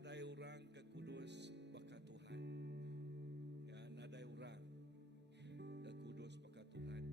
nadai orang ke kudus baka Tuhan. Ya, nadai orang ke kudus baka Tuhan.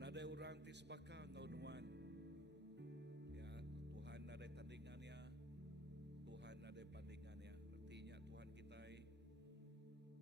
Nadai orang tis baka ngaunuan. Ya, Tuhan nadai tandingannya. Tuhan nadai pandingannya. Artinya Tuhan kita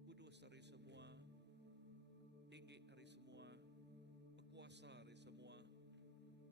kudus dari semua, tinggi dari semua, berkuasa dari semua,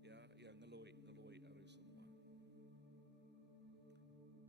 ya, yang ngeloi dari semua.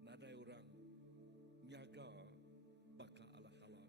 Nadai orang nyaga baka Allah kita.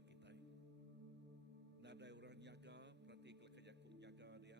Nadai orang nyaga, berarti kalau jakut nyaga dia.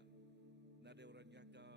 Nadai orang nyaga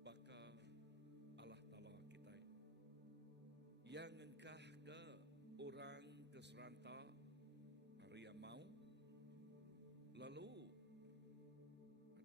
baka Allah Ta'ala kita. Yang engkah ke orang keseranta hari yang mau, lalu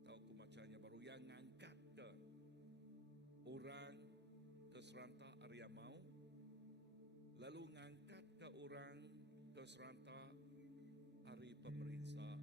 atau aku bacanya baru yang ngangkat ke orang keseranta hari yang mau, lalu ngangkat ke orang keseranta hari pemerintah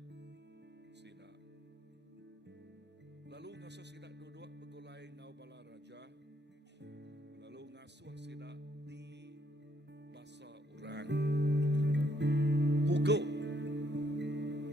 sida. Lalu ngasuh sida duduk begulai ngau bala raja, lalu ngasuh sida di bahasa orang pugo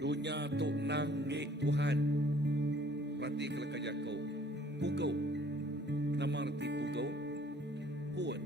dunia tu nanggi Tuhan. Berarti kalau kajaku pugo, nama arti pugo puan,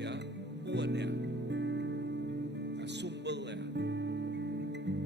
ya puan ya, sumber ya,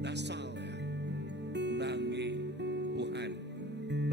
dasar ya, nanggi Tuhan.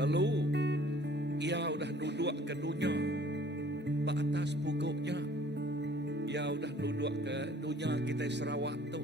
Lalu ia udah duduk ke dunia ke atas pugoknya. Ia udah duduk ke dunia kita Sarawak tu.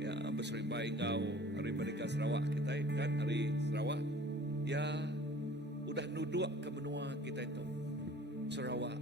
Ya, berserimbai kau hari Merdeka Sarawak kita kan, hari Sarawak. Ya, udah duduk ke benua kita itu Sarawak.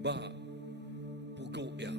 Ba pugok ya,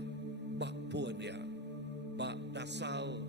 ba puan ya, ba dasal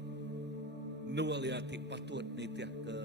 nual ya ti patut ni tiak ke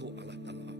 Allah Ta'ala.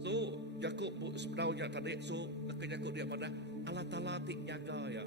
So, Jakub sebenarnya tadi, so, nak Jakub dia pada Allah Ta'ala tik nyaga ya.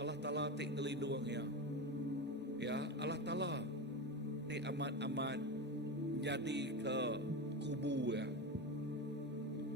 Allah Ta'ala tik ngelindung ya. Ya, Allah Ta'ala tik aman-aman jadi ke kubu ya.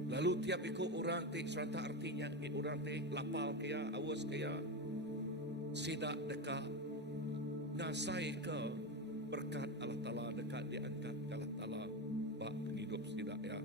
Lalu tiap ikut orang tik serata artinya, orang tik lapal kaya, awas kaya, sidak dekat, ngasai ke berkat Allah Ta'ala, dekat diangkat ke Allah Ta'ala, bak hidup sidak ya.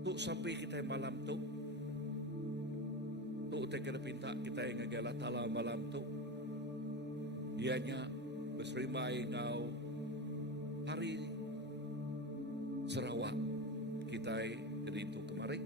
Tuk sampai kita malam tu, tuk kita kena pinta kita yang ngagi Allah Ta'ala malam tu, dianya berserimai ngau hari Sarawak kita dari itu kemarin,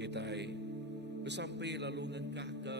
kita bersampai lalu ngengkah ke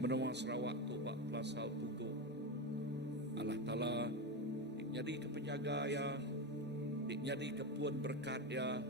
menua Sarawak tu bak pelasal pugu Allah Ta'ala jadi ke penjaga ya, jadi ke puan berkat ya,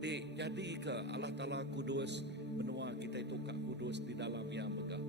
jadi ke Allah Ta'ala kudus menua kita itu kak kudus di dalam yang megah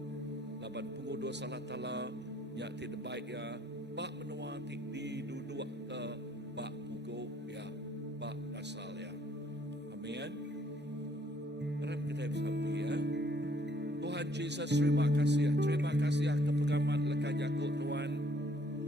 laban pengudus Allah Ta'ala yang tidak baik ya, bak menua di duduk ke bak pugu ya, bak asal ya. Amin. Harap kita bersama ya. Tuhan Yesus terima kasih ya. Terima kasih ya kepegaman lekat Jakub Tuhan.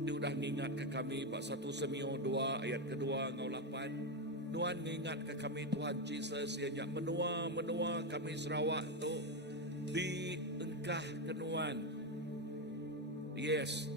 Dia sudah mengingat ke kami bab 1 Semio 2 ayat kedua ngau 8. Tuhan mengingat ke kami Tuhan Yesus yang menua kami Sarawak tu di engkah kenuan. Yes.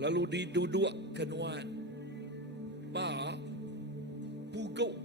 Lalu diduduk kenuan. Ba puguk.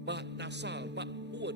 Ba nasal, ba pun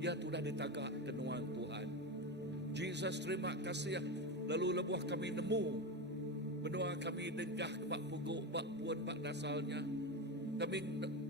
dia sudah ditagak kenuan Tuhan. Jesus terima kasih ya. Lalu lebuh kami nemu benua kami denggah ke bak puguk, bak puan, bak dasalnya.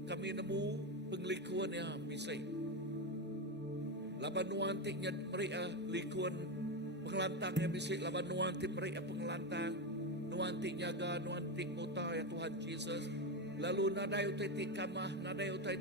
Kami nemu penglikuan yang misai. Laban nuantiknya mereka likuan pengelantang yang misai. Laban nuantik mereka pengelantang. Nuantik nyaga, nuantik muta ya Tuhan Jesus. Lalu nadai utai kamah, nadai utai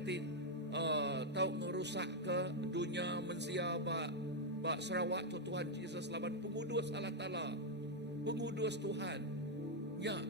tahu ngerusak ke dunia mensia bak Sarawak tu Tuhan Jesus. Laban pengudus Allah Ta'ala, pengudus Tuhan ya,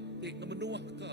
menua ke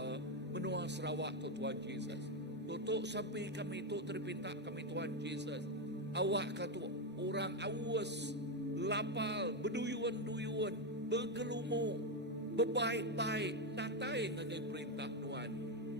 benua Sarawak tu Tuhan Jesus. Tutuk sampai kami tu terpinta kami Tuhan Jesus. Awak kata orang awas, lapal, berduyun-duyun, bergelumu, berbaik-baik, datai ngagai perintah Tuhan,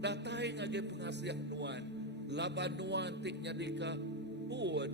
datai ngagai pengasihan Tuhan. Laban nuan tik nyadika pun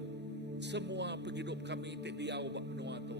semua penghidup kami tik diau bak menua tu.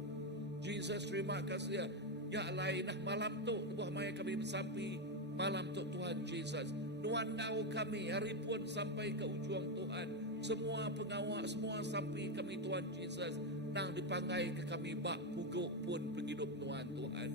Jesus, terima kasih ya lain malam tu buah maya kami bersampi malam tu Tuhan Jesus. Nuan ngau kami hari pun sampai ke ujung Tuhan. Semua pengawal semua sampai kami Tuhan Jesus nang dipangai ke kami bak puguk pun penghidup Tuhan.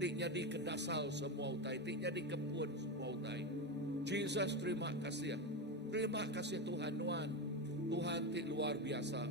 Tik jadi kedasal semua utai, tik jadi kepun semua utai. Jesus, terima kasih. Terima kasih Tuhan Nuan. Tuhan tik luar biasa.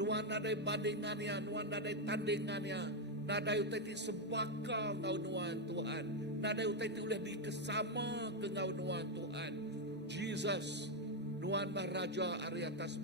Nuan nadai bandingannya, Nuan nadai tandingannya. Nadai utai tik sebakal ngau Nuan Tuhan. Nadai utai tik boleh dikesama ke ngau Nuan Tuhan. Jesus, Nuan mah Raja ari atas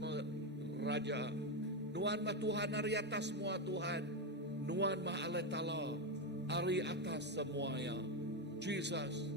Raja. Nuan mah Tuhan ari atas semua Tuhan. Nuan mah Allah Ta'ala ari atas semuanya. Jesus,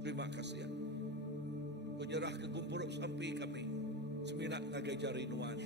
terima kasih. Penyerah ke gumpuruk sampai kami. Seminak ngagai jari Nuan.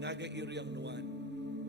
Ngagai iriang Nuan.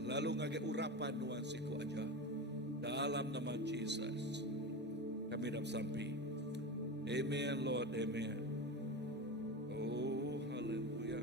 Lalu ngagai urapan Nuan siku aja. Dalam nama Jesus. Kami dah sampai. Amen Lord, amen. Oh, haleluya.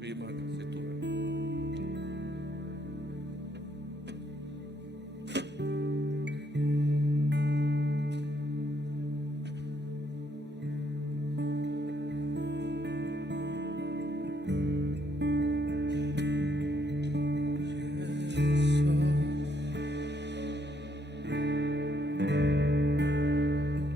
Terima kasih Tuhan.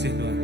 kasih Tuhan.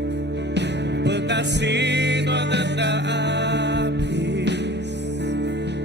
Pengasih Tuhan tak habis,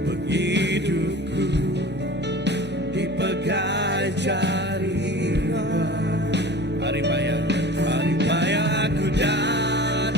penghidupku dipegang jari Tuhan. Hari bayang aku dan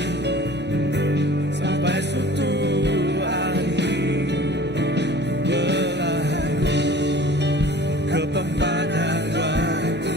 sampai suatu hari berlaku kepempadan waktu.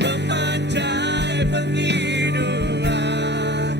Sepemanjai penghidupan,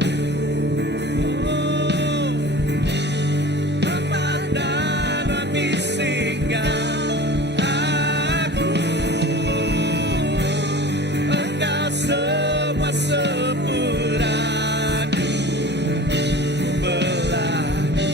kepadan bisingkan aku, engkau semua sempurnaku, berlaku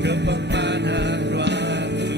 kepempadan waktu.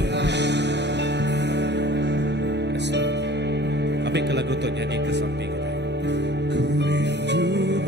Ambil ke lagu tu nyanyi ke samping kita. Ku rindu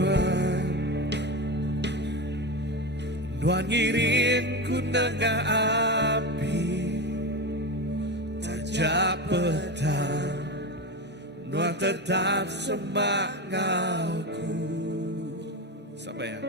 Tuhan ngiringku tengah api, tajam petang, Tuhan tetap semangatku. Sampai ya.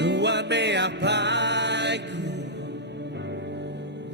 Tuhan menyapaiku,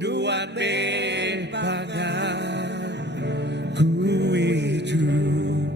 Tuhan mempagang, ku hidup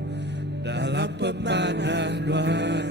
dalam pemanah Tuhan.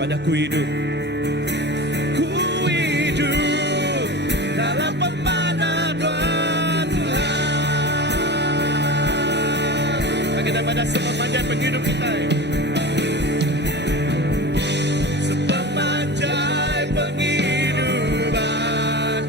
Padaku hidup, ku hidup dalam pemanah Tuhan. Kita pada sepanjang penghidup kita. Sepanjang penghidupan,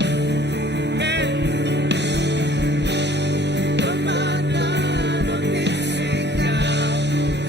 pemanah bisingkan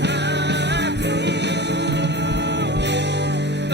aku,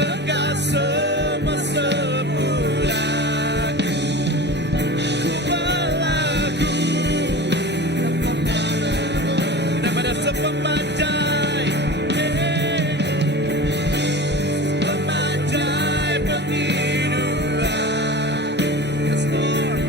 engkau semua sempurnaku, berlaku daripada sepanjang penghidupan. Yes Lord,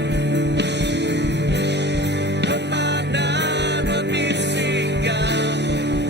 pemanah bisingkan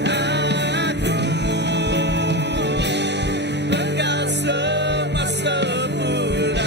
aku, engkau semua sempurnaku,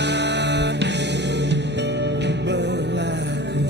berlaku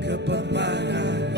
kepemanah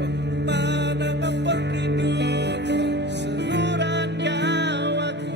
pemanah penghidupan seluruh nyawaku.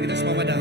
Kita semua pada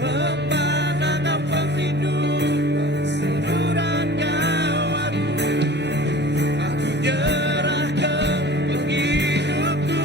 pemanah penghidupan seluruh nyawaku. Aku nyerahkan penghidupku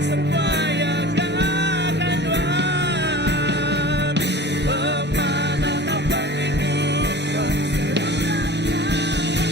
semua yang ada Tuhan. Pemanah penghidupan seluruh nyawaku.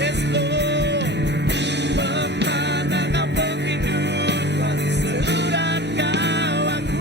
Yes Lord, pemanah penghidupan seluruh nyawaku.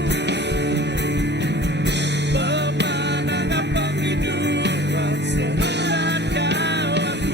Pemanah penghidupan seluruh nyawaku.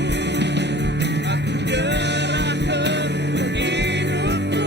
Aku nyerahkan hidupku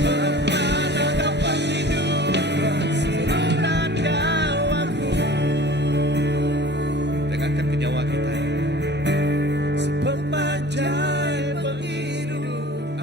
pemanah penghidupan seluruh nyawaku. Tegakkan ke nyawa kita. Sepanjang penghidupan,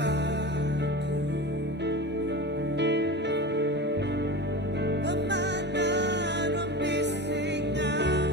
pemanah bisingkan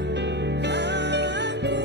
aku,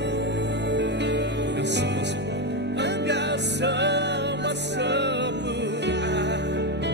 engkau semua sempurnaku,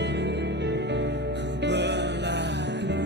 berlaku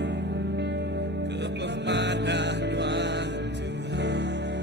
kepemanah Tuhan.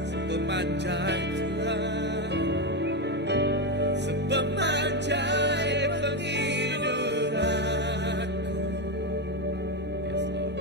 Sepemanjang Tuhan, sepemanjang penghidupanku. Yes Lord,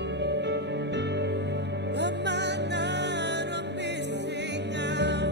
pemanah bisingkan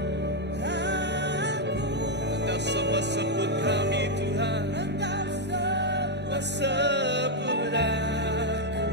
aku, engkau semua sebut kami Tuhan, engkau semua sebut aku,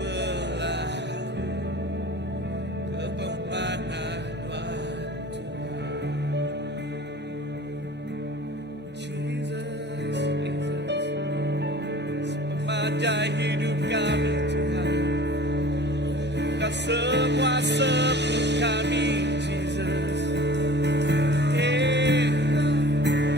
berlaku kepemanah Tuhan. Jesus, Jesus. bajai hidup kami Tuhan. Kau semua sebut kami Jesus.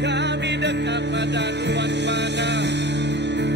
Kami dekat pada Tuhan mana,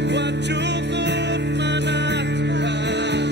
Tuhan cukup mana Tuhan.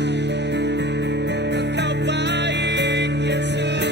Engkau baik Yesus.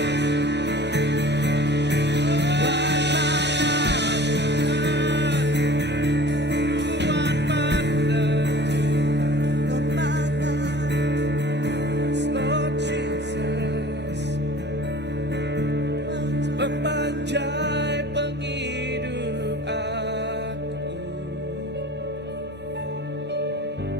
Memanjai penghidup aku,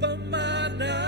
pemana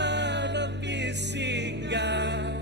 lebih singgah.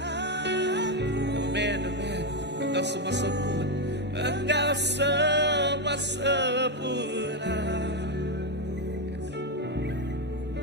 Amen, amen. Engkau semua sebut, engkau semua sempurna.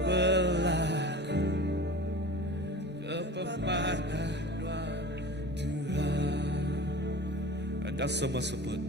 Berlaku ke pemana Tuhan. Engkau semua sebut,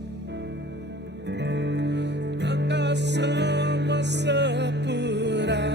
engkau semua sempurna.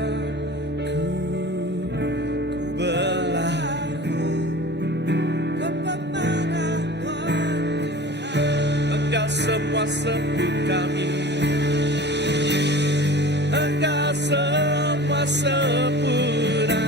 Ku berlaku kemana Tuhan. Engkau semua sebut kami, engkau semua sempurna.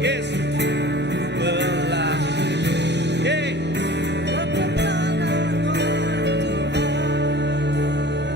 Yesus berlaku,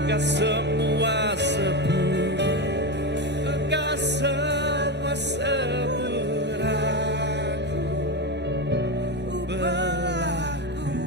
engkau semua sebut, engkau semua sempurna. Berlaku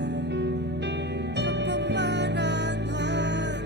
kemana Tuhan.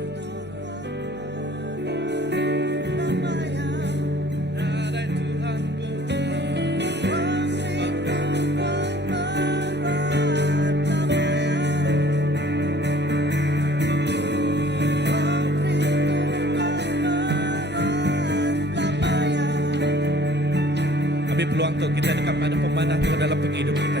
peluang untuk kita dekat pada pemanah Tuhan dalam penghidupan kita.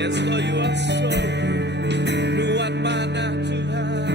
Yes Lord, you are so good. Luar mana Tuhan.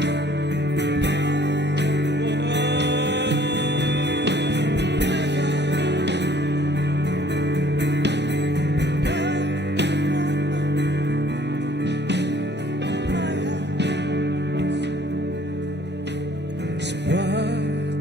Sebuah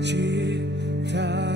cita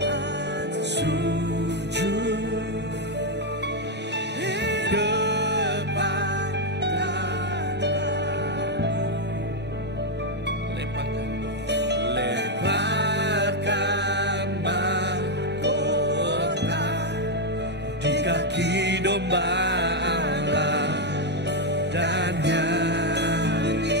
dan nyanyi.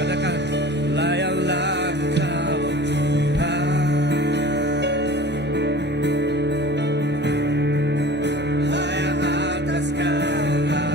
Katakan, layanlah Kau Tuhan, layan atas segalanya.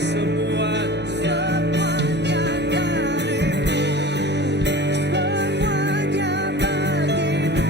Semuanya darimu, semuanya bagimu.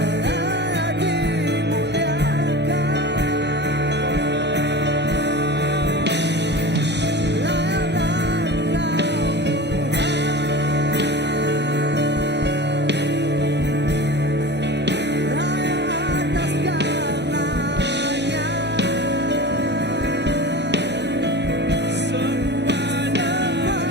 Allah dimuliakan.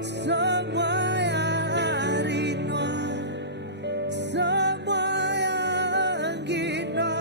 semua yang rindu, semua yang gina,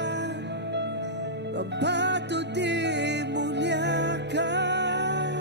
patut dimuliakan,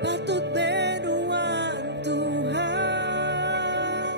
patut menuan Tuhan,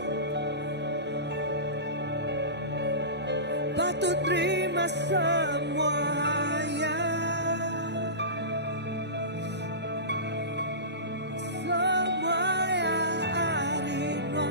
patut terima semuanya, semua yang rindu,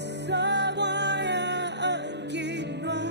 semua yang gina,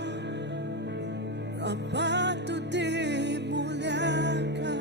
patut dimuliakan.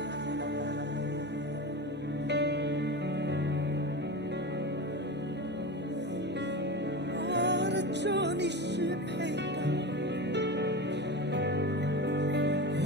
我的主你是配的，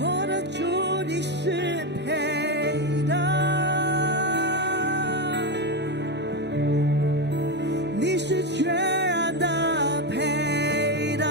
我的主你是配的，你是全然的配的。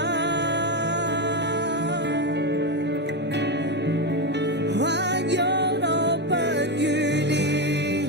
万有都本于你，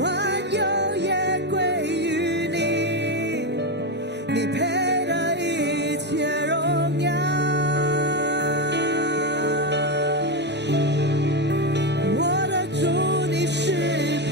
万有也归于你，你配得一切荣耀。我的主你是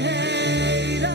配的，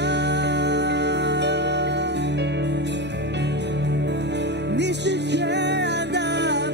你是全然的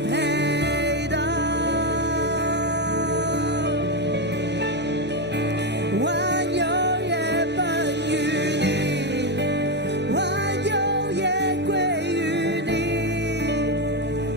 配的。万有也本于你，万有也归于你，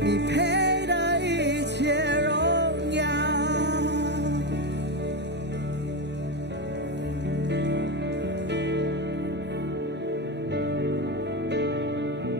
你配得一切荣耀。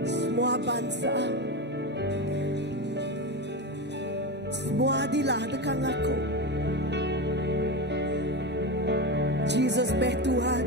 Semua bangsa, semua adilah dekat aku. Jesus beh Tuhan,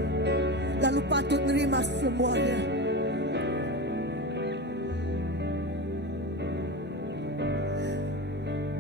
lalu patut nerima semuanya.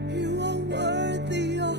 You are worthy of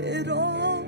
it all.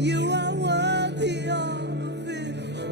You are worthy of it all.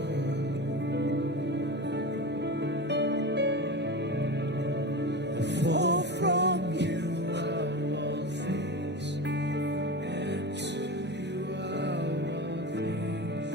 For from you are all things, and to you are all things.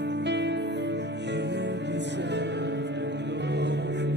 You deserve the glory.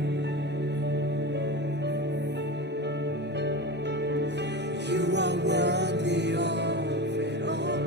You are worthy of it all.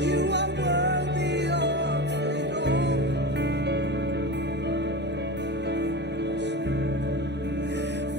You are worthy of it all.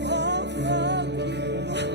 For from you are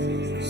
things,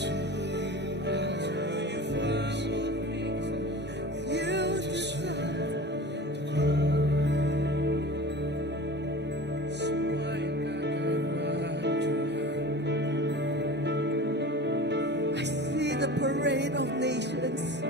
to you are all things. You deserve the glory. Semua yang akan I see the parade of nations.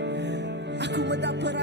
Aku mendapat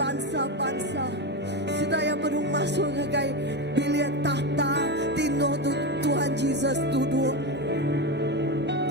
bangsa-bangsa. Sedaya menung masuk ngagai bilik tahta tino Tuhan Yesus duduk.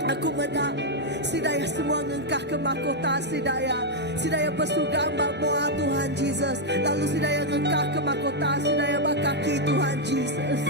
Aku mendak sedaya semua ngengkah ke mahkota sedaya bersugang bahawa Tuhan Yesus. Lalu sedaya ngengkah ke mahkota sedaya bakaki Tuhan Yesus.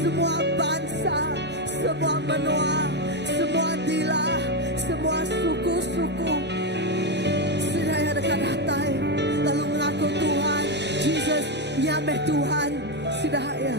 Semua bangsa, semua menua, semua dila, semua suku-suku sedaya dekat hatai lalu mengaku Tuhan Yesus nyameh Tuhan sedaya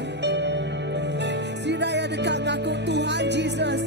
dekat ngaku Tuhan Yesus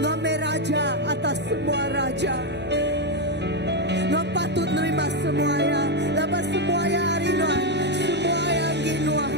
ngame raja atas semua raja ngam patut nerima semuanya lepas semua yang harinuan semua yang ginuan.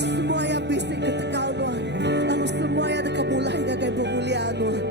Semua yang bisik ketekal Tuhan, lalu semua yang dekat mulai ngagai pemuliaan Tuhan.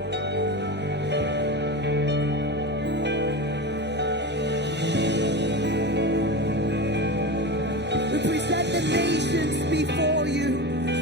We present the nations before you.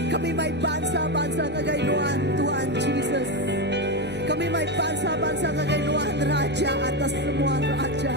Kami may bangsa-bangsa ngagai Tuhan, Tuhan Jesus. Kami may bansa-bansa kagayuan raja atas semua raja.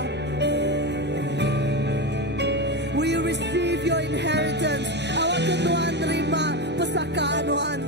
We receive your inheritance. Awak kenuan terima pesakaanuan.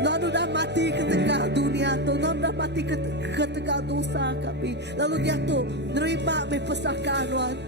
Non udah mati ketika dunia tu, non udah mati ketika dosa kami. Lalu dia tu nerima me pesakaanuan.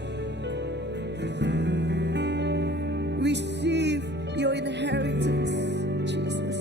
Receive your inheritance, Jesus.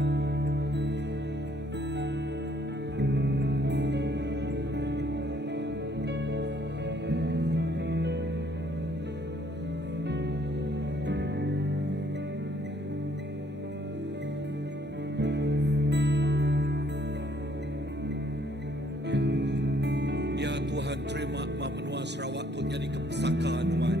Ya Tuhan, terima menua Sarawak tu jadi kepesakan Tuhan.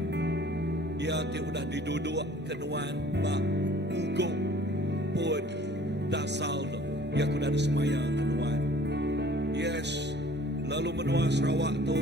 Ya dia udah diduduk kenuan bak ugo pun dasal ya kuda ada semaya kenuan. Yes, lalu menua Sarawak tu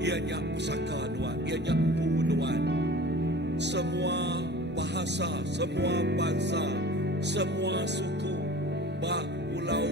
ianya pusaka Tuhan, ianya empu Tuhan. Semua bahasa, semua bangsa, semua suku bak pulau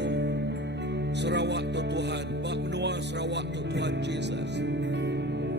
Sarawak tu Tuhan, bak menua Sarawak tu Tuhan Jesus.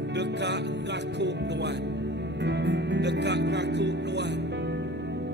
Dekat ngaku Tuhan, dekat ngaku Tuhan,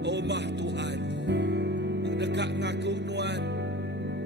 omah Tuhan, dekat ngaku Tuhan,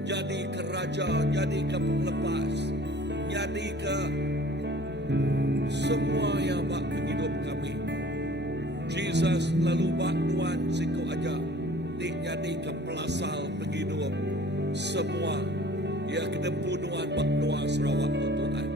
jadi ke raja, jadi ke pelepas, jadi ke semua yang bak hidup kami. Jesus lalu bak Tuhan siku aja, jadi ke pelasal penghidup semua. Ya kedempu Tuhan bak Tuhan Sarawak Tuhan.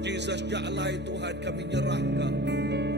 Jesus jalai Tuhan kami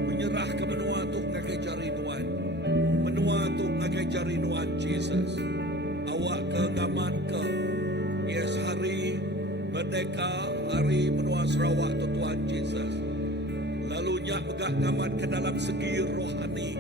menyerah ke menua tu ngagai jari Tuhan. Menua tu ngagai jari Tuhan Jesus. Awak ke ngaman ke. Yes hari merdeka, hari menua Sarawak tu Tuhan Jesus. Lalu nyak megak ngaman ke dalam segi rohani.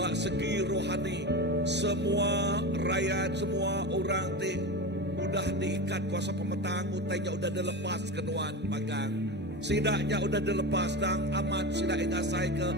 Bak segi rohani semua rakyat, semua orang ti udah diikat kuasa pemetang, utainya udah dilepas ke Tuhan magang. Sidaknya udah dilepas dan amat sidak ingasai ke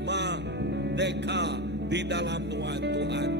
merdeka di dalam Tuhan.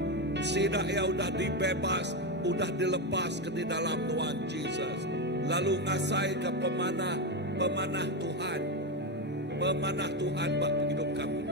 Sidak ya udah dibebas, udah dilepas ke di dalam Tuhan Jesus. Lalu ngasai ke pemanah Tuhan. Pemanah Tuhan bak hidup kami.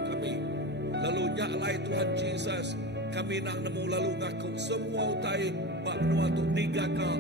Lalu nyalai Tuhan Jesus, kami nak nemu lalu ngaku semua utai bak menua tu digaga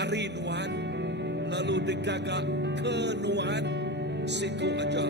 ari Tuhan, lalu digaga ke Tuhan siku aja.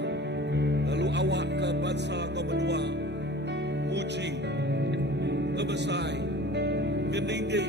Lalu awak ke bangsa kau menua puji ngebesai geninggi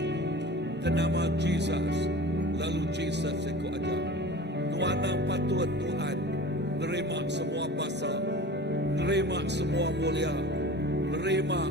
ke nama Jesus. Lalu Jesus siku aja. Tuhan yang patut Tuhan, nerima semua bahasa, nerima semua mulia, nerima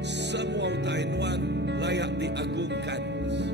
semua Tuhan layak diagungkan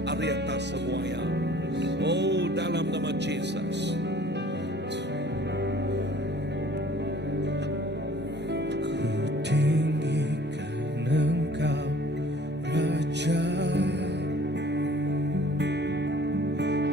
hari atas semuanya. Oh dalam nama Jesus. Kutinggikan Engkau Raja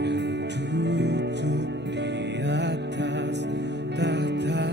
yang duduk di atas tahta.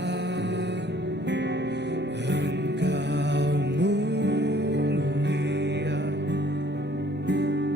Engkau mulia,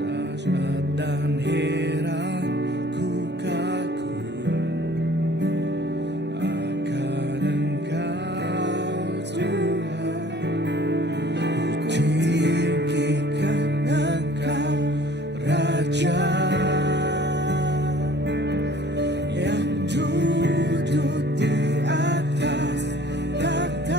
dahsyat dan heran ku kagum.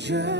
raja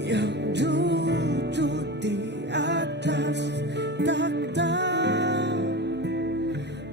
yang duduk di atas takhta.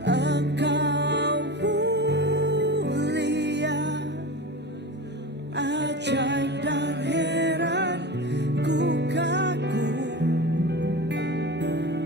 Engkau mulia, ajaib dan heran, ku kagum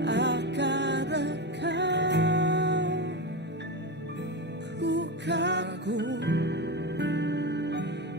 akan Engkau, ku kagum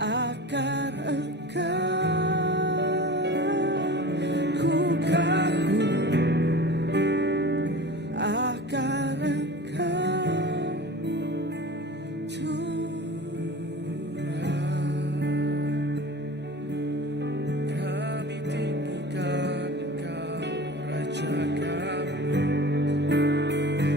akan Engkau, ku kagum akan Engkau, kami tinggikan Engkau raja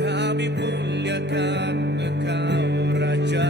kami muliakan Engkau raja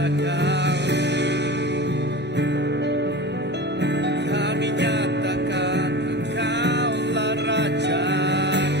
kami nyatakan Engkaulah raja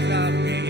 kami.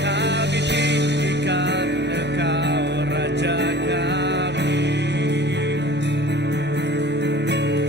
Kami tinggikan Engkau raja kami.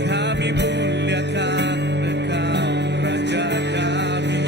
Kami muliakan Engkau raja kami.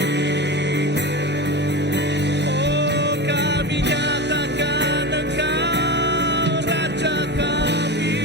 Oh, kami nyatakan Engkau raja kami.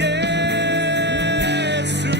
Yesus.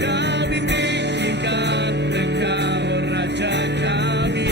Kami tinggikan Engkau raja kami.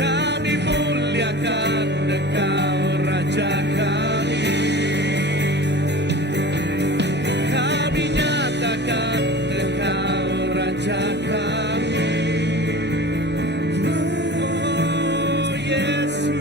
Kami muliakan Engkau raja kami. Kami nyatakan Engkau raja kami. Oh Yesus,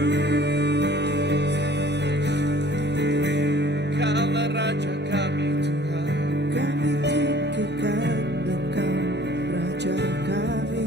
Kaulah raja kami Tuhan. Kami tinggikan Engkau raja kami.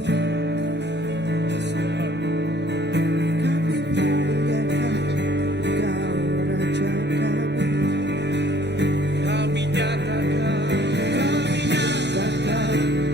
Kami muliakan Engkau raja kami. Kami nyatakan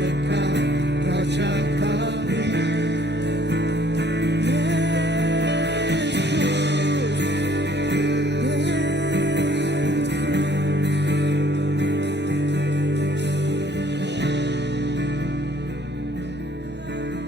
Engkau raja kami.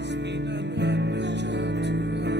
Sembilan raja Tuhan.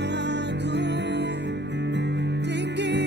Aku tinggi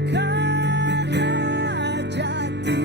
akan hajati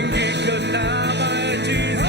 Tinggikan nama Yesus.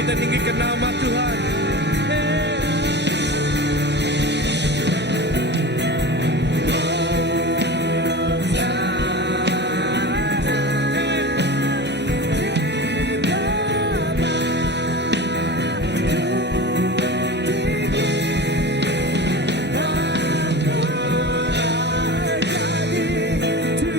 Kita tinggikan nama Tuhan.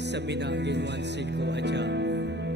semina Nuan Siko aja.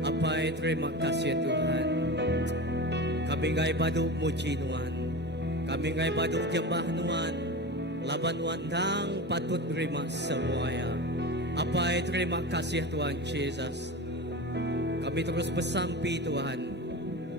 Apai terima kasih Tuhan. Kami ngai baduk muji Nuan. Kami ngai baduk jembah Nuan. Laban Nuan dang patut terima semuanya. Apai terima kasih Tuhan Yesus. Kami terus bersampi Tuhan.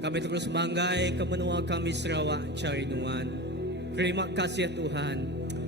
Kami terus manggai ke menua kami Sarawak cari Nuan. Terima kasih Tuhan.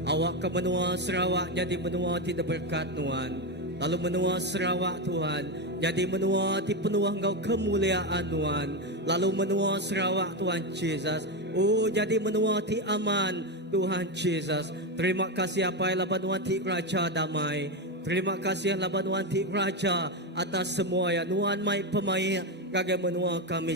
Awak ke menua Sarawak jadi menua tidak berkat Tuhan. Lalu menua Sarawak Tuhan jadi menua di penuh engkau kemuliaan Tuhan. Lalu menua Sarawak Tuhan Yesus. Oh jadi menua di aman Tuhan Yesus. Terima kasih apa yang laban Tuhan di Raja damai. Terima kasih laban Tuhan di Raja atas semua ya Tuhan mai pemain kagai menua kami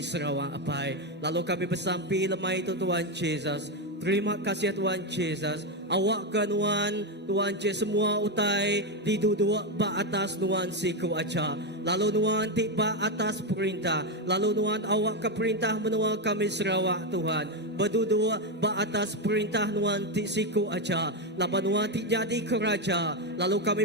Sarawak apa. Lalu kami bersampi lemai itu Tuhan Yesus. Terima kasih Tuhan Yesus. Awak ke Tuhan, Tuhan Yesus semua utai diduduk ba atas Tuhan siku aja. Lalu Tuhan tiba atas perintah. Lalu Tuhan awak ke perintah menua kami Sarawak Tuhan. Berduduk ba atas perintah Tuhan di siku aja. Lapan Tuhan jadi keraja. Lalu kami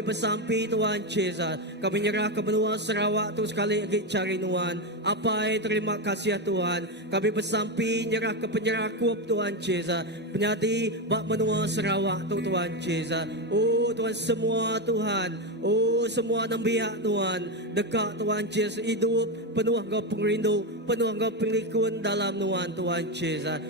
bersampi Tuhan Yesus. Kami nyerah ke menua Sarawak tu sekali lagi cari Tuhan. Apa terima kasih Tuhan. Kami bersampi nyerah ke penyerah kup Tuhan Yesus. Penyadi bak menua Sarawak tu Tuhan Yesus. Oh Tuhan semua Tuhan. Oh semua nambiak Tuhan. Dekat Tuhan Yesus hidup penuh engkau pengrindu, penuh engkau pelikun dalam Tuhan Yesus.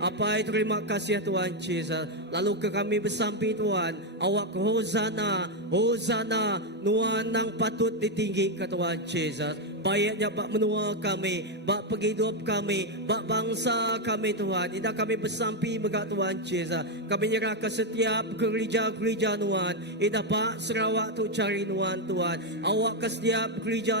Apa terima kasih Tuhan Yesus. Lalu ke kami bersampi Tuhan. Awak ke Hosana, Hosana Tuhan nang patut ditinggi ke Tuhan Yesus. Baiknya bak menua kami, bak penghidup kami, bak bangsa kami Tuhan. Ida kami bersampi begat Tuhan Yesus. Kami nyerah ke setiap gereja-gereja Tuhan. Ida bak Sarawak tu cari Tuhan Tuhan. Awak ke setiap gereja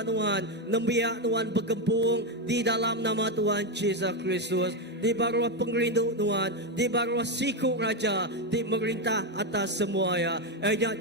Tuhan. Nembiak Tuhan bergembung di dalam nama Tuhan Yesus Kristus. Di bawah pengrindu Tuhan, di bawah siku Raja, di merintah atas semua ya.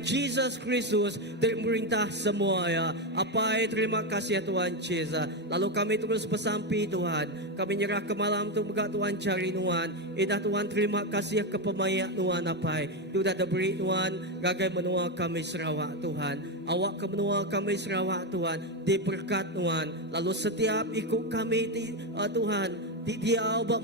Jesus Kristus di merintah semua ya. Apa terima kasih Tuhan Yesus. Lalu kami terus bersampi Tuhan. Kami nyerah ke malam tu begat Tuhan cari Tuhan. Idah Tuhan terima kasih ke pemayak Tuhan apa. Sudah diberi Tuhan gagai menua kami Sarawak Tuhan. Awak ke menua kami Sarawak Tuhan. Diberkat Tuhan. Lalu setiap ikut kami Tuhan. Diau bak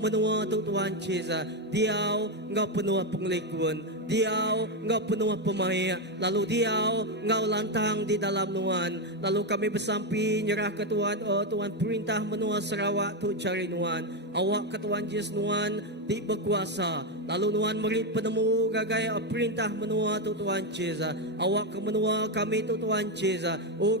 menua tu Tuhan Yesus. Diau engkau penuh penglikuan. Diau engkau penuh pemain. Lalu diau engkau lantang di dalam Tuhan. Lalu kami bersampi nyerah ke Tuhan. Oh Tuhan perintah menua Sarawak tu cari Tuhan. Awak ke Tuhan Yesus Tuhan di berkuasa. Lalu Tuhan beri penemu gagai perintah menua tu Tuhan Yesus. Awak ke menua kami tu Tuhan Yesus. Oh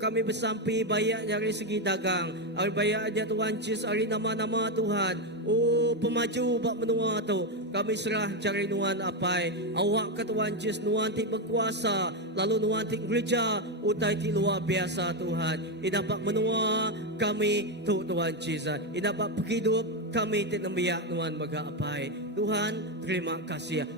kami bersampi bayak dari segi dagang. Bayak aja Tuhan Yesus hari nama-nama Tuhan. Oh pemaju bak menua tu. Kami serah cari Tuhan apa. Awak ke Tuhan Yesus Tuhan ti berkuasa. Lalu Tuhan ti gereja utai ti luar biasa Tuhan. Ida bak menua kami tu Tuhan Yesus. Ida bak hidup kami tidak membiak Tuhan bagapai. Tuhan terima kasih.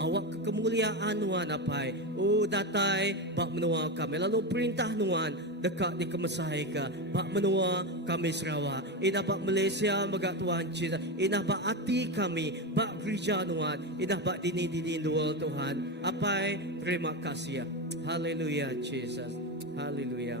Awak ke kemuliaan Tuhan apa. Oh datai bak menua kami. Lalu perintah Tuhan dekat di Kemesaika. Bak menua kami Sarawak. Ida bak Malaysia bagat Tuhan Yesus. Ida bak hati kami. Bak gereja Tuhan. Ida bak dini luar Tuhan. Apa terima kasih. Haleluya Jesus. Haleluya.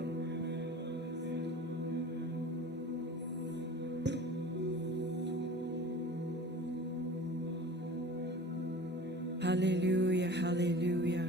Haleluya, haleluya.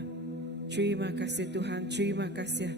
Terima kasih Tuhan, terima kasih.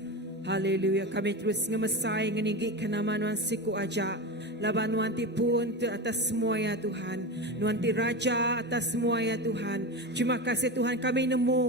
Haleluya. Kami terus ngemesai ngenigi ke nama Nuan siku aja. Laban Nuan ti pun atas semua ya Tuhan. Nuan ti Raja atas semua ya Tuhan. Terima kasih Tuhan kami nemu.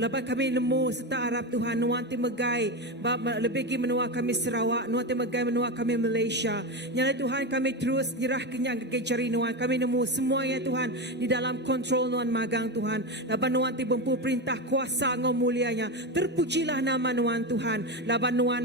Lepas kami nemu serta Arab Tuhan Nuan ti megai lebih lagi menua kami Sarawak, Nuan ti megai menua kami Malaysia. Nyala Tuhan kami terus nyerah kenyang ke cari Nuan. Kami nemu semua ya Tuhan di dalam kontrol Nuan magang Tuhan. Laban Nuan ti bempu perintah kuasa ngau mulianya. Terpujilah nama Nuan Tuhan. Laban Nuan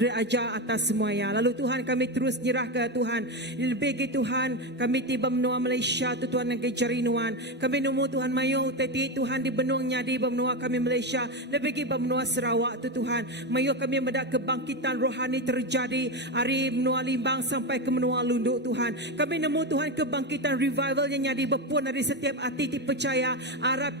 aja atas semuanya. Lalu Tuhan kami terus nyerah ke Tuhan. Lebih lagi Tuhan kami tiba menua Malaysia tu Tuhan yang ke cari Nuan. Kami nemu Tuhan mayo teti Tuhan di benungnya di benua kami Malaysia, lebih lagi benua Sarawak tu Tuhan. Mayu kami mendapat kebangkitan rohani terjadi dari benua Limbang sampai ke benua Lunduk Tuhan. Kami nemu Tuhan kebangkitan revival yang nyadi berpun dari setiap hati percaya. Arab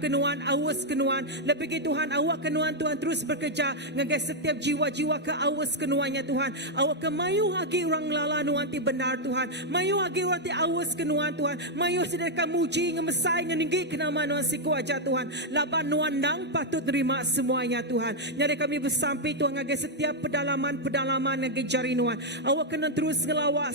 kenuan, awas kenuan. Lebih lagi Tuhan, awak kenuan Tuhan terus bekerja ngagai setiap jiwa-jiwa ke awas kenuannya Tuhan. Awak ke mayu lagi orang lala nuan ti benar Tuhan. Mayu lagi orang ti awas kenuan Tuhan. Mayu sedekah muji ngemesai ngeninggi kenama nuan siku aja Tuhan. Laban nuan nang patut terima semuanya Tuhan. Nyari kami bersampai Tuhan ngagai setiap pedalaman ngagai jari nuan. Awak kena terus ngelawak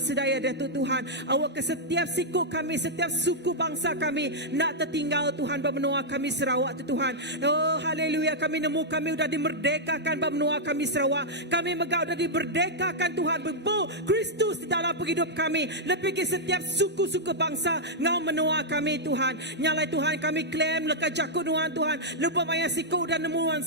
sedaya Datuk Tuhan. Awak ke setiap siku kami, setiap suku bangsa kami nak tertinggal Tuhan bermenua kami Sarawak tu Tuhan. Oh haleluya, kami nemu kami sudah dimerdekakan bermenua kami Sarawak. Kami megah sudah dimerdekakan Tuhan. Berbu Kristus di dalam hidup kami. Lebih ke setiap suku-suku bangsa ngau menua kami Tuhan. Nyalai Tuhan kami klaim lekat jakut nuan Tuhan. Lupa maya siku dan nemuan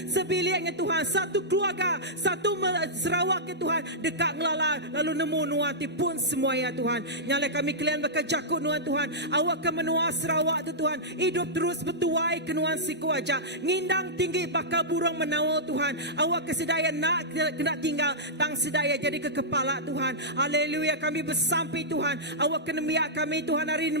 sebiliknya Tuhan. Satu keluarga, satu Sarawak ya Tuhan. Dekat ngelala lalu nemu nuan pun semuanya Tuhan. Nyalai kami klaim lekat jakut nuan Tuhan. Awak ke menua Sarawak tu Tuhan. Hidup terus bertuai ke nuan siku aja. Ngindang tinggi bakal burung menawal Tuhan. Awak kesedaya nak kena tinggal tang sedaya jadi ke kepala Tuhan. Haleluya, kami bersampai Tuhan. Awak kena miak kami Tuhan hari ini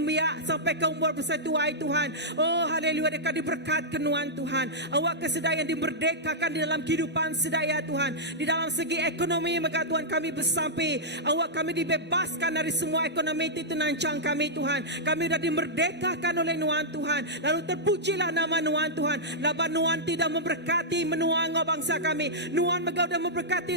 miak sampai ke umur besar tuai Tuhan. Oh haleluya, dekat diberkat kenuan Tuhan. Awak kesedaya dimerdekakan di dalam kehidupan sedaya Tuhan. Di dalam segi ekonomi maka Tuhan kami bersampai. Awak kami dibebaskan dari semua ekonomi itu nancang kami Tuhan. Kami sudah dimerdekakan oleh nuan Tuhan. Lalu terpujilah nama nuan Tuhan. Laban nuan tidak memberkati menua bangsa kami. Nuan megau dan memberkati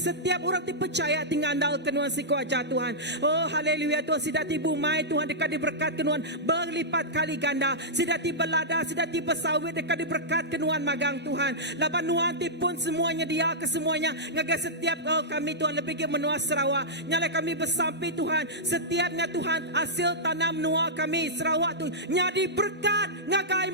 setiap orang dipercaya tinggal andal kenuan siku aja Tuhan. Oh haleluya Tuhan, sidati bumai Tuhan dekat diberkat kenuan berlipat kali ganda. Sidati belada, sidati bersawit dekat diberkat kenuan magang Tuhan. Laban nuan pun semuanya dia ke semuanya. Ngagai setiap kami Tuhan lebih ke menua Sarawak. Nyala kami bersampai Tuhan. Setiapnya Tuhan hasil tanam menua kami Sarawak tu nyadi berkat ngagai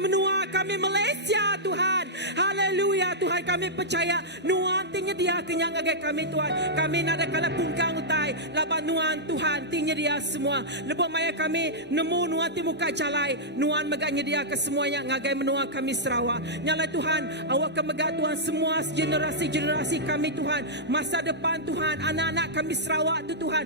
menua kami Malaysia Tuhan. Haleluya Tuhan, kami percaya nuan tinggi dia kenyang ngagai kami Tuhan. Kami nada kala pungkang utai laban nuan Tuhan tinggi dia semua. Lepas maya kami nemu nuan ti muka calai. Nuan megaknya dia ke semuanya ngagai menua kami Sarawak. Nyala Tuhan, awak ke megak Tuhan semua generasi-generasi kami Tuhan. Masa depan Tuhan, anak-anak kami Sarawak tu Tuhan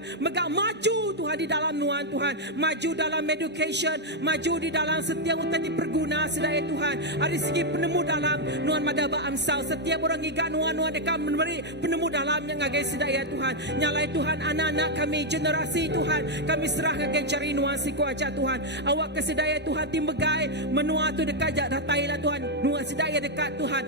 megak maju Tuhan di dalam nuan Tuhan. Maju dalam education, maju di dalam setiap utan diperguna sedaya Tuhan. Dari segi penemu dalam nuan madaba amsal, setiap orang ikat nuan-nuan dekat memberi penemu dalam yang ngagai sedaya Tuhan. Nyalai Tuhan anak-anak kami generasi Tuhan, kami serah ngagai cari nuan siku aja Tuhan. Awak kesedaya Tuhan timbegai menua tu dekat jak datailah Tuhan. Nuan sedaya dekat Tuhan.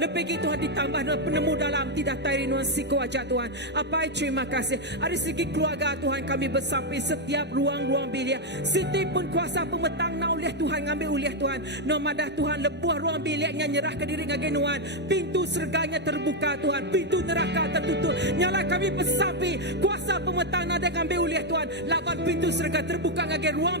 Lebih lagi Tuhan ditambah dengan penemu dalam tidak tairi nuan siku aja Tuhan. Apa terima kasih. Dari segi keluarga Tuhan kami bersampai setiap ruang-ruang bilik. Siti pun kuasa pemetang na uliah Tuhan ngambil uliah Tuhan. Nomadah Tuhan lebuah ruang biliknya nyerah ke diri ngagai nuan. Pintu serganya terbuka Tuhan. Pintu neraka tertutup. Nyala kami bersampai kuasa pemetang nada ngambil uliah Tuhan. Laban pintu serga terbuka ngagai ruang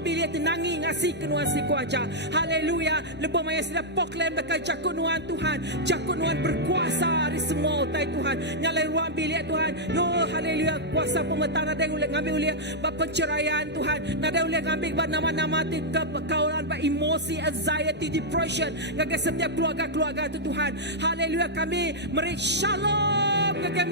bilik tenangi ngasih ke nuan siku aja. Haleluya. Lebuah maya sudah proklaim dekat jakut nuan Tuhan. Jakut nuan berkuasa di semua utai Tuhan. Nyala ruang bilik Tuhan. Yo haleluya. Kuasa pemetang nada ngambil uliah bab perceraian Tuhan. Nada uliah ngambil bab nama-nama kekaulan bab emosi, anxiety, depression ngagai setiap keluarga-keluarga itu Tuhan. Haleluya, kami meri shalom ngagai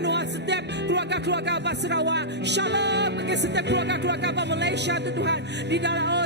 menua setiap keluarga-keluarga bab Sarawak. Shalom ngagai setiap keluarga-keluarga bab Malaysia itu Tuhan.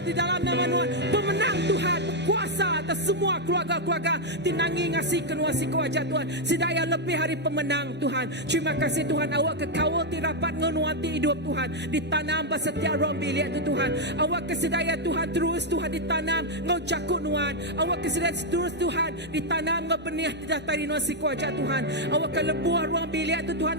Di dalam nama nuan pemenang Tuhan berkuasa atas semua keluarga-keluarga tinangi ngasih kenua siku aja Tuhan. Sedaya lebih hari pemenang Tuhan. Terima kasih Tuhan, awak kekawal tirapat ngonuanti hidup Tuhan. Ditanam setiap ruang bilik itu Tuhan. Awak kesedaya Tuhan terus Tuhan ditanam ngau jakut nuan. Awak kesedaya terus Tuhan ditanam ngau benih tidak tari nuan siku aja Tuhan. Awak ke lebuah ruang bilik itu Tuhan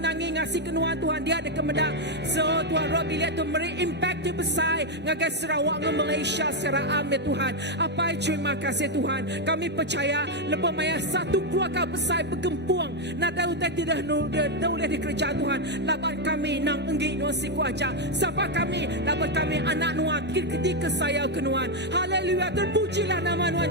nangi ngasih kenuan Tuhan. Dia ada kemenang. So Tuhan ruang bilik itu beri impact yang besar ngagai Sarawak ngau Malaysia secara am ya Tuhan. Apa terima kasih Tuhan. Kami percaya lepas maya satu keluarga besar bergempuang. Nada utai tidak boleh dikerja Tuhan. Laban kami nang enggi nuan siku aja. Siapa kami? Laban kami anak nuan ketika saya kenuan. Haleluya, terpujilah nama nuan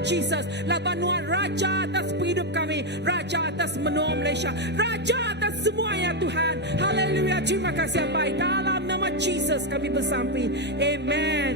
Jesus. Laban nuan raja atas hidup kami. Raja atas menua Malaysia. Raja atas semuanya Tuhan. Haleluya, terima kasih Bapa. Dalam nama Jesus kami bersampai. Amen.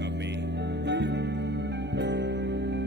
kami.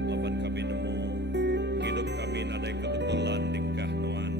Laban kami nemu hidup kami nadai kebetulan dingkah nuan.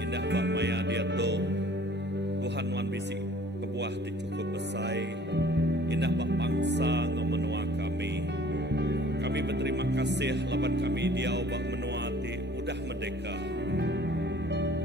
Indah bak maya dia tu Tuhan nuan bisi kebuah ti cukup besai. Indah bak bangsa ngau menua kami. Kami berterima kasih laban kami dia bak menua ti udah merdeka.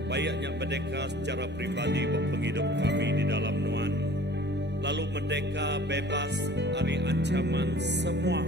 Bayaknya merdeka secara pribadi bak penghidup kami di dalam nuan. Lalu merdeka bebas dari ancaman semua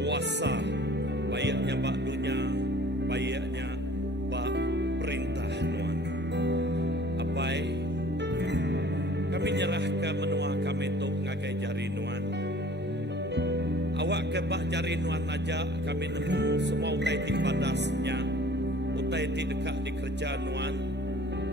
kuasa. Bayaknya bak dunia, bayaknya bak perintah nuan. Apai kami nyerah ke menua kami tu ngagai jari nuan. Awak ke bak jari nuan aja kami nemu semua utai ti badasnya. Utai ti dekat di kerja nuan.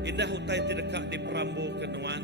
Indah utai ti dekat di perambu ke nuan.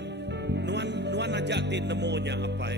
Nuan aja ti nemunya apai.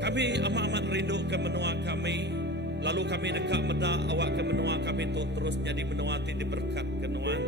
Kami amat rindu ke menua kami. Lalu kami dekat meda awak ke menua kami tu terus jadi menua ti diberkat ke nuan.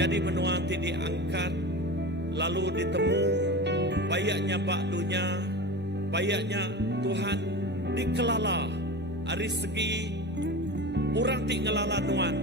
Jadi menua ti diangkat. Lalu ditemu bayaknya bak dunia. Bayaknya Tuhan dikelala. Dari segi orang ti ngelala nuan.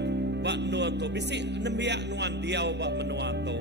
Bak menua tu bisi nembiak nuan dia bak menua tu.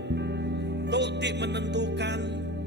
Tu ti menentukan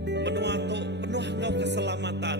menua tu penuh ngau keselamatan.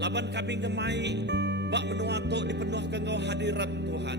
Laban kami ngemai bak menua tu dipenuh ke ngau hadirat Tuhan.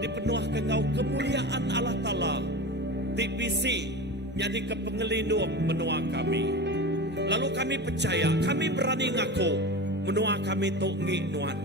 Dipenuh ke ngau kemuliaan Allah Ta'ala. Ti bisi jadi kepengelindung menua kami. Lalu kami percaya, kami berani ngaku menua kami tu ngi nuan.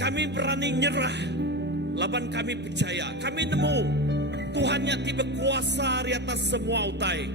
Kami berani nyerah. Laban kami percaya, kami nemu Tuhan yang tiba kuasa di atas semua utai.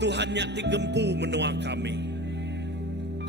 Tuhan yang digempu menua kami.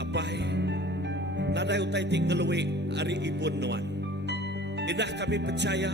Apai nadai utai ti ngelui hari ibun nuan. Indah kami percaya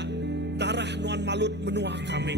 darah nuan malut menua kami.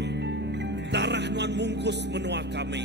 Darah nuan mungkus menua kami.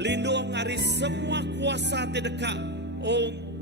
Lindung hari semua kuasa ti dekat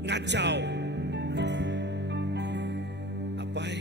ngacau. Apai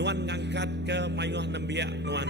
nuan ngangkat ke mayuh nembiak nuan.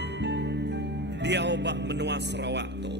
Dia obak menua Sarawak tu.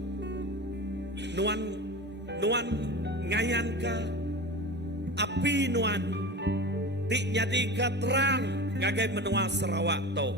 Nuan ngayan ke api nuan. Tik jadi ke terang ngagai menua Sarawak tu.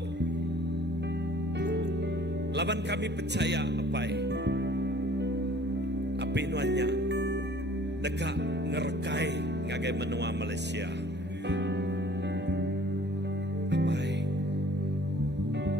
Laban kami percaya apai. Api nuannya dekat ngerkai ngagai menua Malaysia. Apai.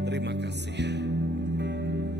Terima kasih.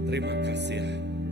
Terima kasih.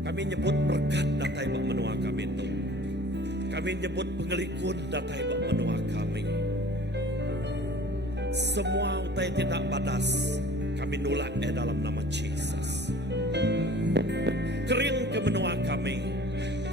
Kami nyebut berkat datai bak menua kami itu. Kami nyebut pengelikun datai bak menua kami. Semua utai tidak badas. Kami nolak dalam nama Jesus. Kering ke menua kami.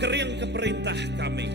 Kering ke perintah kami.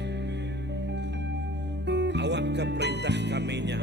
Awak ke perintah kaminya.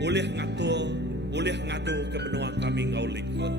Ulih ngatur, ulih ngadu ke menua kami ngau likut.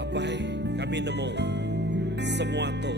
Apai kami nemu semua tu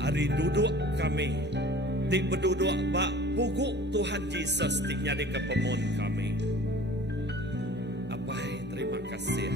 hari duduk kami di berduduk bak pukuk Tuhan Yesus di nyadi ke pemun kami. Apai terima kasih.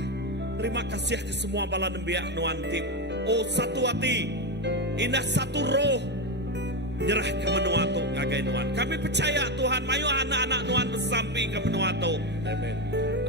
Terima kasih ke semua bala nembiak nuan tip. Oh satu hati, indah satu roh. Nyerah ke menua tu ngagai nuan. Kami percaya Tuhan mayu anak-anak nuan bersampi ke menua tu. Amen.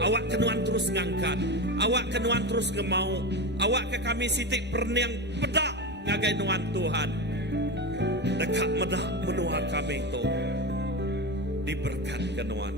Awak kenuan terus ngangkat. Awak kenuan terus ngemau. Awak ke kami sitik perniang pedak ngagai nuan Tuhan. Dekat medak menua kami tu. Diberkat kenuan.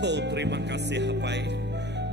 Oh terima kasih apai.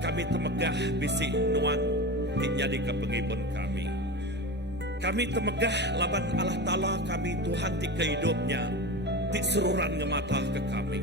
Kami temegah bisik nuan. Jadi ke pengibun kami. Kami temegah laban Allah Ta'ala kami Tuhan ti kehidupnya. Ti seruran ngemata ke kami.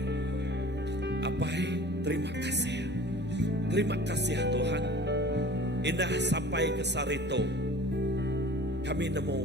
Apai terima kasih. Terima kasih Tuhan. Indah sampai ke Sarito. Kami nemu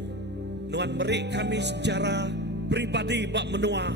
nuan meri kami secara pribadi bak menua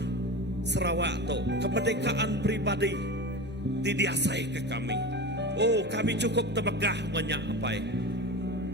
Sarawak tu. Kemerdekaan pribadi didiasai ke kami. Oh kami cukup temegah banyak apai.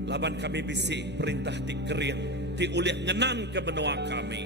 Laban kami bisik perintah ti kering. Ti uliah ngenan ke benua kami.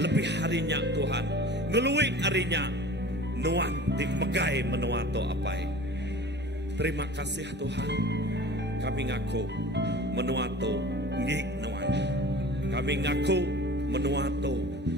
Lebih harinya Tuhan. Ngeluik harinya. Nuan ti megai menua tu apai. Terima kasih Tuhan. Kami ngaku menua tu ngik nuan. Kami ngaku menua tu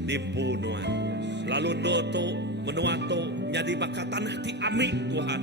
dimpu Nuan. Lalu do tu menua tu jadi bakat tanah ti amik Tuhan.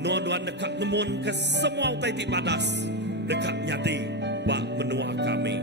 Nuan Tuhan dekat nemun ke semua utai ti badas. Dekat nyadi bak menua kami.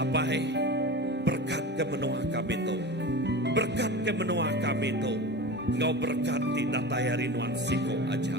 Apai berkat ke menua kami tu. Berkat ke menua kami tu. Engkau berkati datayari Nuan Siko aja.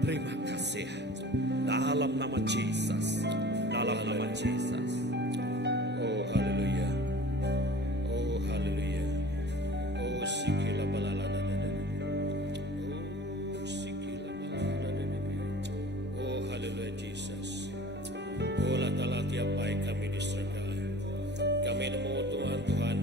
Terima kasih. Dalam nama Jesus. Dalam nama Jesus. Oh haleluya. Oh haleluya. Oh sikila balala. Oh sikila balala. Oh haleluya Jesus. Oh latala tiap baik kami di surga. Kami nemu Tuhan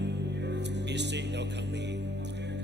isi Engkau kami.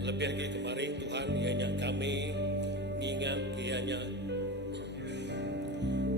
Lebih lagi kemarin Tuhan ianya kami ingat ianya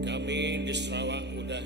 kami di Sarawak udah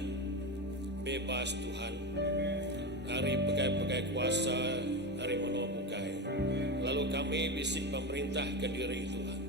bebas Tuhan. Hari pegai-pegai kuasa, hari menua bukai. Lalu kami bisik pemerintah ke diri Tuhan.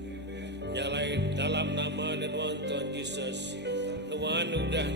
Nyalai dalam nama dan Tuhan Yesus. Tuhan udah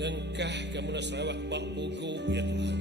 ngengkah ke mana Sarawak bak buku ya Tuhan.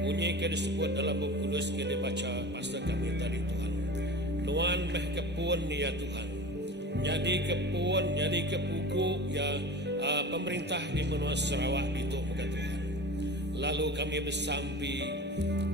Bunyi ke disebut dalam buku kudus ke dibaca pastor kami tadi Tuhan. Tuhan meh kepun ya Tuhan. Jadi kepun, jadi ke buku ya pemerintah di benua Sarawak itu muka Tuhan. Lalu kami bersampi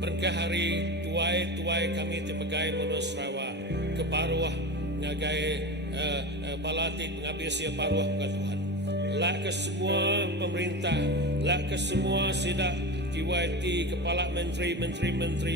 berkah hari tuai kami temegai benua Sarawak ke Paruah ngagai balatik mengambil sia Paruah muka Tuhan. Lah ke semua pemerintah, lah ke semua sidak KYT, kepala menteri,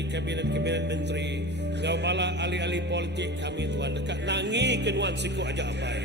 kabinet menteri, kepala ahli-ahli politik kami Tuhan dekat nangi ke Nuan Siku aja abai.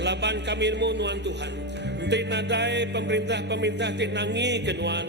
Laban kami nemu Nuan Tuhan. Untuk nadai pemerintah tik nangi ke Nuan.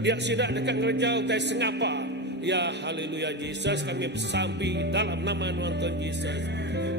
Dia sidak dekat ngerjau tai sengapa. Ya haleluya Jesus kami bersampi dalam nama Nuan Tuhan Yesus.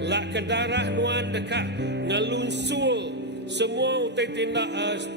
Lah ke darah Nuan dekat ngelunsul semua utai tindak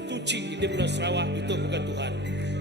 suci di Pulau Sarawak itu bukan Tuhan.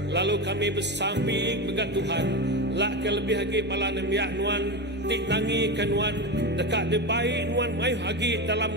Lalu kami bersambi begat Tuhan. Lak ke lebih lagi pala nemiak Nuan tik nangi ke Nuan dekat de baik Nuan mai lagi dalam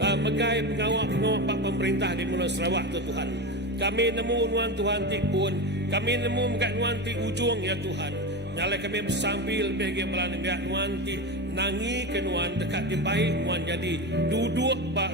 megai pengawal pak pemerintah di Pulau Sarawak tu Tuhan. Kami nemu Nuan Tuhan tik pun. Kami nemu megat Nuan tik ujung ya Tuhan. Nyalai kami bersambi lebih lagi pala nemiak Nuan tik nangi ke Nuan dekat de baik Nuan jadi duduk pak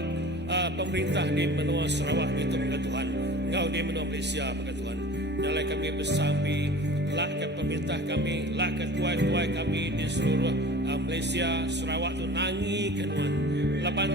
pemerintah di benua Sarawak itu begat Tuhan. Engkau di benua Malaysia begat Tuhan. Nyalai kami bersambi, lah ke pemerintah kami, lah ke tuai-tuai kami di seluruh Malaysia, Sarawak tu nangi ke Nuan. Laban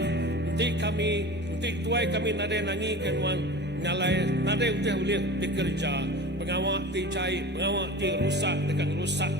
nanti tuai kami nadai nangi ke Nuan. Nyalai nadai boleh bekerja, pengawak ti cai, pengawak ti rusak dekat rusak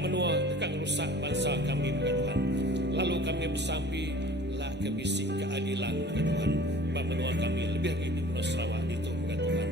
menua dekat rusak bangsa kami begat Tuhan. Lalu kami bersambi, lah ke bisik keadilan begat Tuhan. Menua kami lebih lagi di benua Sarawak itu begat Tuhan.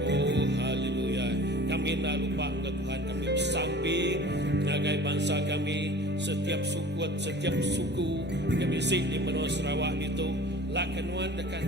Oh haleluya. Kami nak lupa kepada Tuhan. Kami bersambi jagai bangsa kami. Setiap suku kami sih di benua Sarawak itu. Lakenuan dekat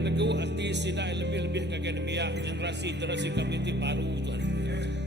negu arti sidai lebih-lebih kagai demiak generasi kami itu baru Tuhan.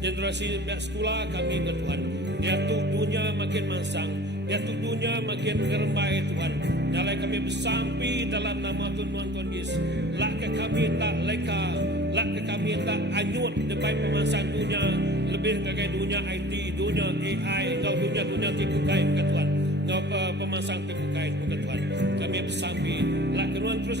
Generasi sekolah kami ke Tuhan. Dia tu dunia makin mansang. Dia tu dunia makin gerembai Tuhan. Nyalai kami bersampi dalam nama Tuhan Yesus. Lak ke kami tak leka. Lak ke kami tak anyut depan pemansang dunia. Lebih kagai dunia IT, dunia AI. Kau dunia tipukai ke Tuhan. Kau pemansang tipukai ke Tuhan. Kami bersampi. Lak ke Tuhan terus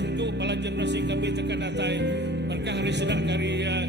untuk pala generasi kami tekan datai. Berkah hari sidak karya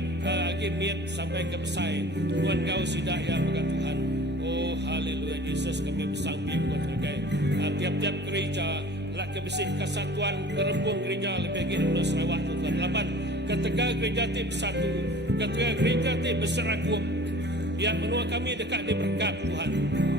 agimiat sampai ke besai. Tuhan kau sidak ya maka Tuhan. Oh haleluya Yesus kami bersambi buat sebagai tiap-tiap gereja lah kebesik kesatuan kerembung gereja lebih lagi di Sarawak Tuhan. Laban ketika gereja ti bersatu, ketika gereja ti berserakup, dia menua kami dekat di berkat Tuhan.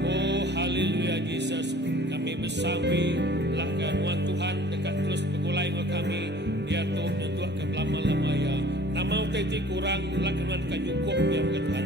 Oh haleluya Yesus kami bersambi lah kenuan Tuhan dekat terus pegulai kami dia tu untuk ke lama-lama ya. Nama utai kurang lah kenuan dekat cukup ya Tuhan.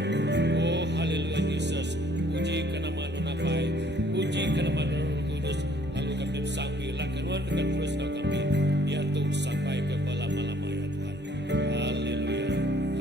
Oh haleluya Yesus. Puji ke nama Nunapai, puji ke nama Roh Kudus. Lalu kami bersambi lakukan dengan terus kami dia tu sampai ke lama-lama ya Tuhan. Haleluya,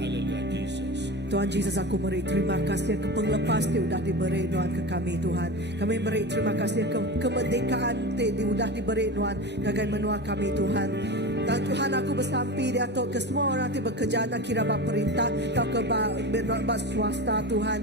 haleluya Yesus. Tuhan Yesus aku beri terima kasih ke penglepas yang sudah diberi Tuhan ke kami Tuhan. Kami beri terima kasih ke kemerdekaan yang sudah diberi Tuhan. Gagai menua kami Tuhan. Dan Tuhan aku bersampi dia tu ke semua orang yang bekerja nak kira bak perintah atau ke bak swasta Tuhan.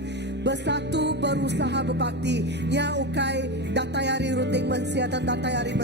Bersatu berusaha berbakti. Nya ukai datayari runding mensiatan datayari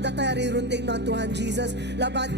datayari runding non Tuhan Jesus. Laban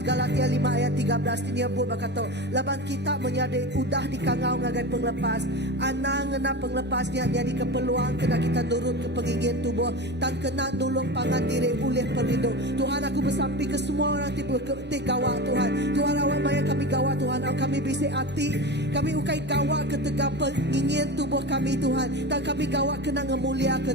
Galatia 5 ayat 13 ini buat berkata, laban kita menyadari udah dikangau ngagai penglepas. Anang ngena penglepasnya jadi keperluan kena kita nurut ke pengingin tubuh dan kena nulung pangan diri oleh perindo. Tuhan aku bersampi ke semua orang tiba ke gawa Tuhan. Tuhan awak maya kami gawa Tuhan. Kami bisa hati. Kami ukai gawa ketegak pengingin tubuh kami Tuhan. Dan kami gawa kena ngemulia ke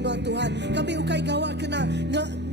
Tuhan. Kami ukai gawa kena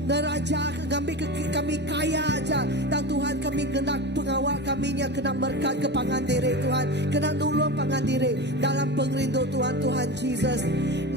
neraja kami kaya aja. Dan Tuhan kami kena pengawal kami nya kena berkat ke pangan diri Tuhan. Kena nulung pangan diri dalam pengrindu Tuhan Jesus.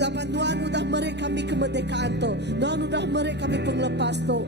Lapan Tuhan udah mereka kami kemerdekaan tu. Tuhan udah mereka kami penglepas tu.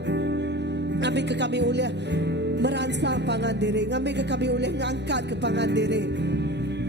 Kami ke kami boleh merangsang pangan diri. Kami ke kami boleh ngangkat ke pangan diri.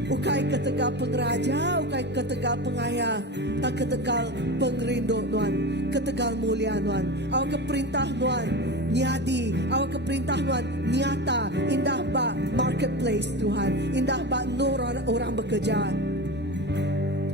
Ukai ketegal pengraja, ukai ketegal pengaya, tak ketegal pengrindu Tuhan, ketegal mulia Tuhan. Awak keperintah Tuhan, nyadi, awak keperintah Tuhan, nyata, indah ba marketplace Tuhan, indah ba nur orang bekerja,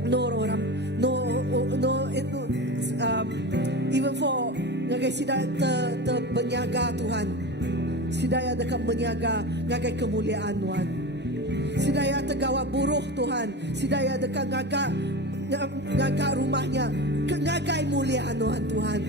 nur orang, even for ngagai sidaya berniaga Tuhan, sidaya dekat berniaga ngagai kemuliaan Tuhan. Sidaya tergawat buruh Tuhan. Sidaya dekat ngagak rumahnya. Ngagai muliaan Tuhan.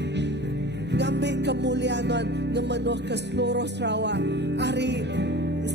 Ngambil kemuliaan Tuhan. Ngemenuh ke seluruh Sarawak. Hari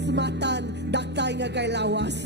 Sematan datai ngagai lawas.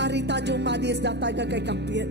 Hari Tanjung Manis datai ngagai kapit.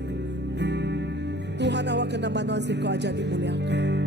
Tuhan awak kena manuan siku aja dimuliakan.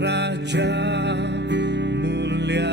Raja mulia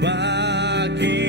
bagi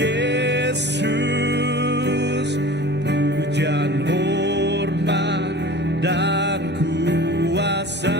Yesus, pujian hormat dan kuasa.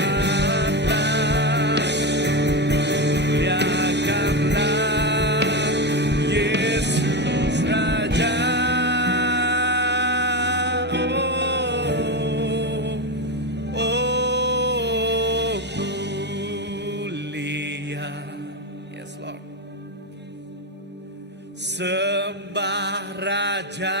sembah Raja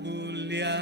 mulia,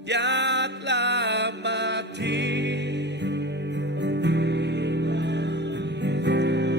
Dia telah mati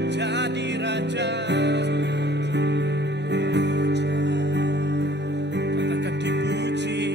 jadi Raja. Katakan dipuji,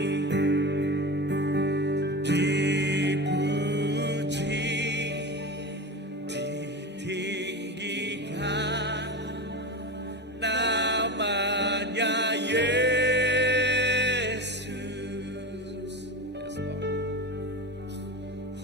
dipuji, ditinggikan namanya Yesus. Yes, Lord.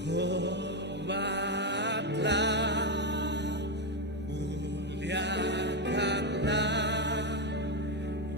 Hormatlah, muliakanlah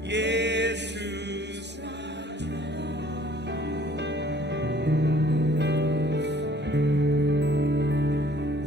Yesus.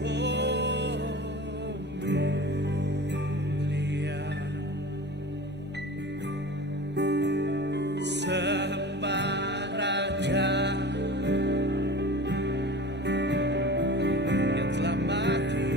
Oh, mulia. Sembah Raja yang telah mati,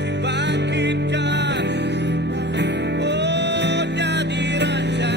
dibangkitkan, oh jadi Raja.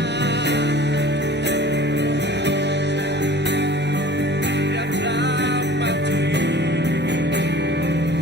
Dia telah mati,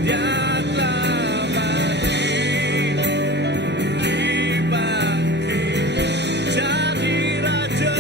Dia telah mati, dibangkit jadi Raja.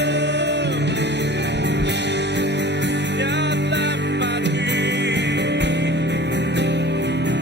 Dia telah mati,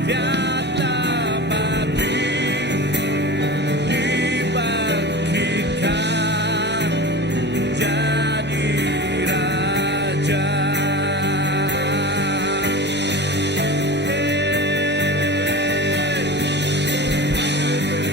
Dia telah mati, dibangkitkan jadi Raja.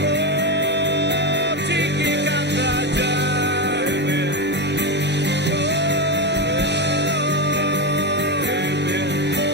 Oh, tinggikan Raja.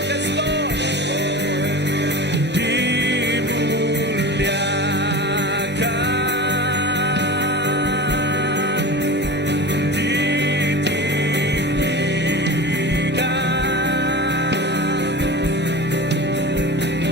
Yes, Lord. Dimuliakan, ditinggikan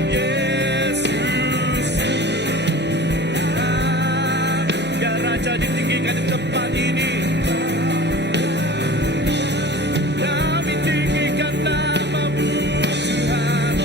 Yesus. Ya Raja, ditinggikan di tempat ini. Kami tinggikan nama-Mu Tuhan.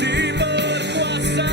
Di berkuasa,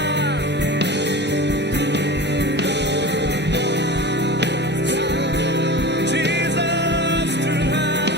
Jesus Tuhan,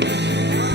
Raja.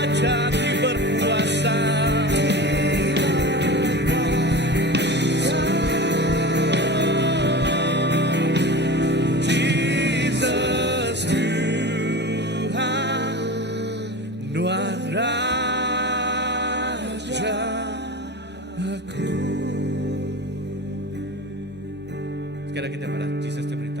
Sekarang kita pada Jesus diberita.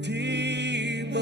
Diberita,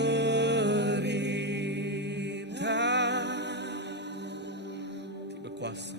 berkuasa,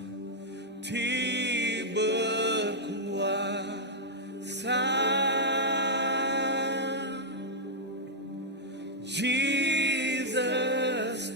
berkuasa, Jesus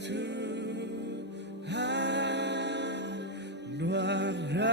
Tuhan, Tuhan Rajaku.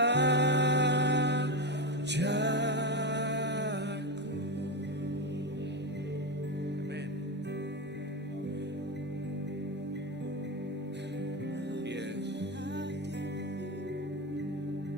Amen. Yes.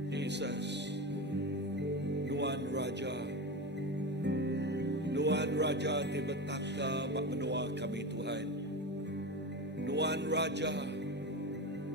Jesus, Nuan Raja, Nuan Raja di betaka mak menua kami Tuhan. Nuan Raja,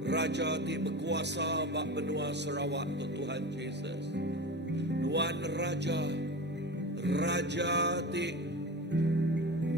Raja ti berkuasa bak benua Sarawak tu Tuhan Jesus. Nuan Raja, Raja ti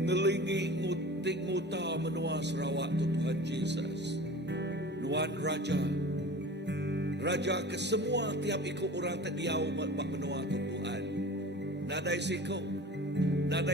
ngelingi nguting nguta menua Sarawak tu Tuhan Jesus. Nuan Raja, Raja ke semua tiap ikut orang terdiau bak benua tu Tuhan. Nadai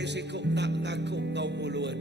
sikuk nak ngaku ngau muluan.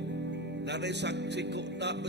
Nadai sikuk nak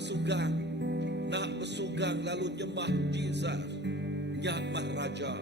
bersugang lalu nyembah Jesus. Nyak mah Raja,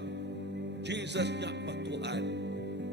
Jesus nyak mah Tuhan.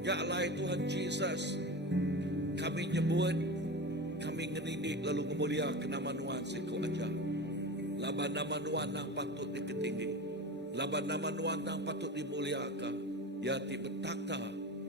Nyak lai Tuhan Jesus. Kami nyebut, kami ngeninik lalu ngemulia ke nama Nuan sikuk aja. Laban nama Nuan nang patut diketinggi. Laban nama Nuan nang patut dimuliakan. Ya ti betakta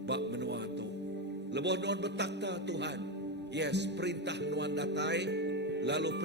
bak menua tu. Lebuh Nuan betakta Tuhan. Yes, perintah Nuan datai. Lalu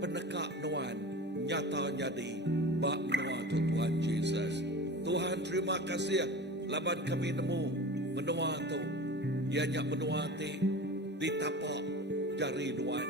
penekak Nuan nyata jadi bak menua tu Tuhan Jesus. Tuhan terima kasih. Laban kami nemu menua tu. Ya nyak menua ti ditapak jari Nuan.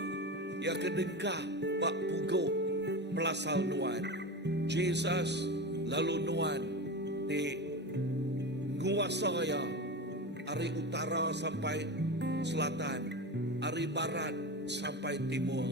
Ya kedengkah bak pugo melasal Nuan. Jesus lalu Nuan di nguasaya dari utara sampai selatan, dari barat sampai timur.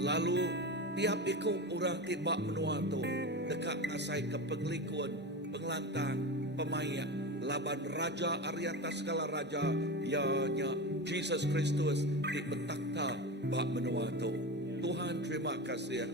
Lalu tiap ikut orang tiba menua tu dekat ngasai ke penglikuan, pengelantang, pemayak, laban raja ari atas segala raja, ianya Jesus Kristus di betakta bak menua tu. Tuhan terima kasih.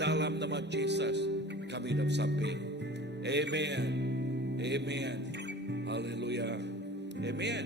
Dalam nama Jesus kami dah samping. Amen. Amen. Haleluya. Amen.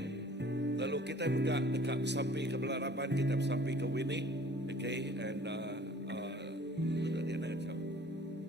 Lalu kita juga dekat sampai ke belarapan, kita sampai ke Winnie. Okay, and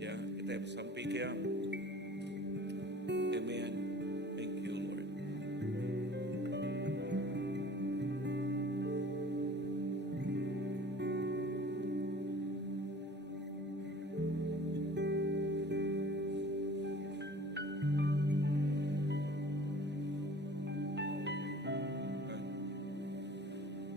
ya, kita sampai ke Amen.